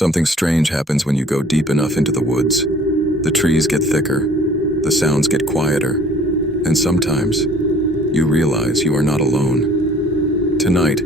Something strange happens when you go deep enough into the woods. The trees get thicker, the sounds get quieter, and sometimes you realize you are not alone. Tonight,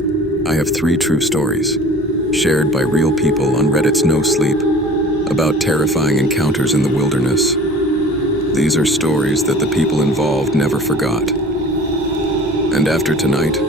I have 3 true stories, shared by real people on Reddit's No Sleep, about terrifying encounters in the wilderness. These are stories that the people involved never forgot. And after tonight,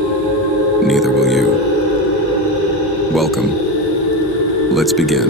neither will you. Welcome. Let's begin.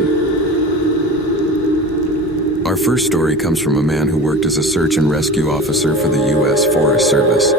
Our first story comes from a man who worked as a search and rescue officer for the U.S. Forest Service.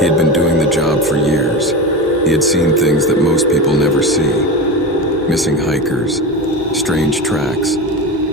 He had been doing the job for years. He had seen things that most people never see. Missing hikers, strange tracks,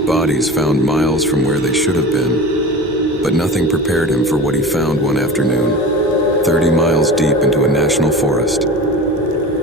bodies found miles from where they should have been. But nothing prepared him for what he found one afternoon, 30 miles deep into a national forest.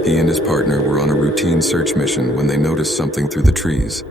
He and his partner were on a routine search mission when they noticed something through the trees.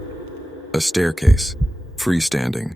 A staircase, freestanding,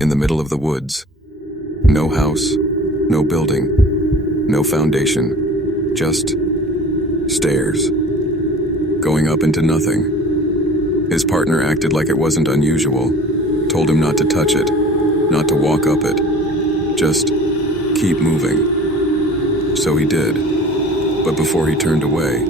in the middle of the woods. No house, no building, no foundation, just stairs, going up into nothing. His partner acted like it wasn't unusual, told him not to touch it, not to walk up it, just keep moving. So he did. But before he turned away,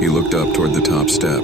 he looked up toward the top step,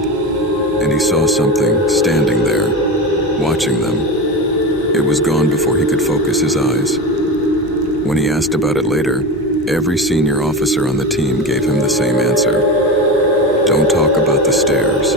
and he saw something standing there, watching them. It was gone before he could focus his eyes. When he asked about it later, every senior officer on the team gave him the same answer. Don't talk about the stairs.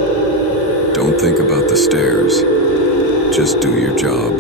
Don't think about the stairs. Just do your job.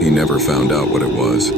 He never found out what it was,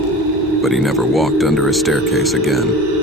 but he never walked under a staircase again.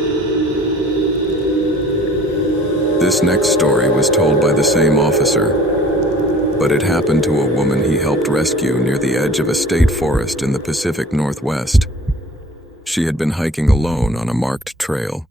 This next story was told by the same officer, but it happened to a woman he helped rescue near the edge of a state forest in the Pacific Northwest. She had been hiking alone on a marked trail,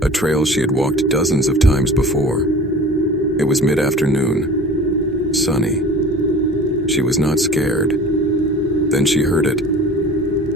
a trail she had walked dozens of times before. It was mid-afternoon, sunny. She was not scared. Then she heard it.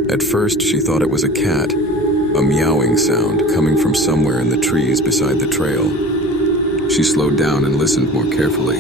At first, she thought it was a cat, a meowing sound coming from somewhere in the trees beside the trail. She slowed down and listened more carefully,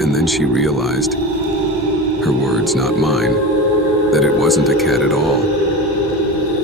and then she realized, her words not mine, that it wasn't a cat at all.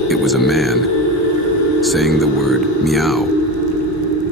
It was a man, saying the word meow,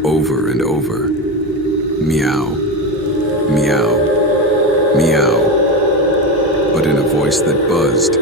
over and over. Meow, meow, meow, but in a voice that buzzed,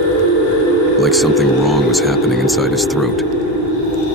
like something wrong was happening inside his throat.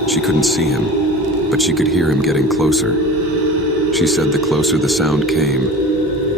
She couldn't see him, but she could hear him getting closer. She said the closer the sound came,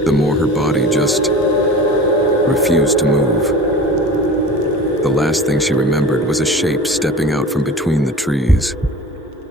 the more her body just refused to move. The last thing she remembered was a shape stepping out from between the trees.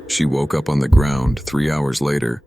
She woke up on the ground 3 hours later.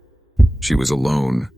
She was alone.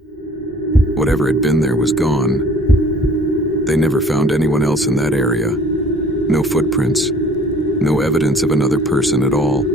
Whatever had been there was gone. They never found anyone else in that area. No footprints, no evidence of another person at all.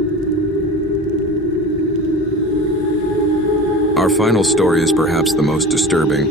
Our final story is perhaps the most disturbing.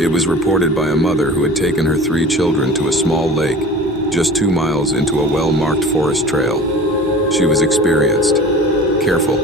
It was reported by a mother who had taken her 3 children to a small lake, just 2 miles into a well-marked forest trail. She was experienced, careful.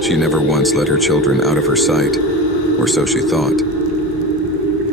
She never once let her children out of her sight, or so she thought.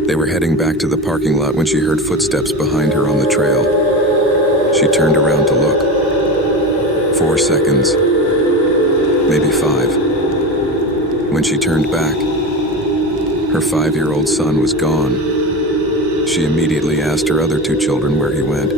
They were heading back to the parking lot when she heard footsteps behind her on the trail. She turned around to look. 4 seconds, maybe 5. When she turned back, her 5-year-old son was gone. She immediately asked her other 2 children where he went.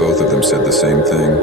Both of them said the same thing.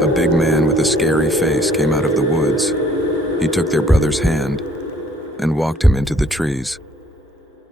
A big man with a scary face came out of the woods. He took their brother's hand and walked him into the trees.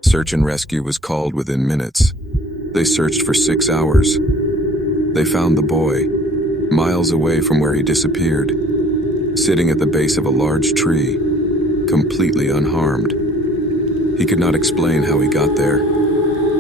Search and rescue was called within minutes. They searched for 6 hours. They found the boy, miles away from where he disappeared, sitting at the base of a large tree, completely unharmed. He could not explain how he got there.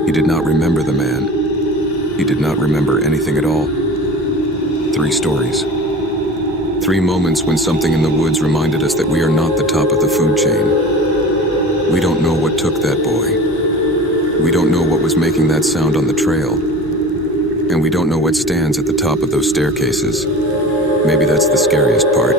He did not remember the man. He did not remember anything at all. 3 stories. 3 moments when something in the woods reminded us that we are not the top of the food chain. We don't know what took that boy. We don't know what was making that sound on the trail. And we don't know what stands at the top of those staircases. Maybe that's the scariest part.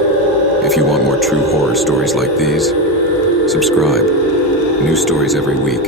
If you want more true horror stories like these, subscribe. New stories every week.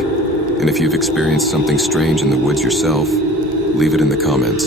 And if you've experienced something strange in the woods yourself, leave it in the comments.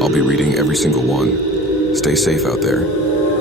I'll be reading every single one. Stay safe out there,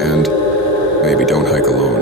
and maybe don't hike alone.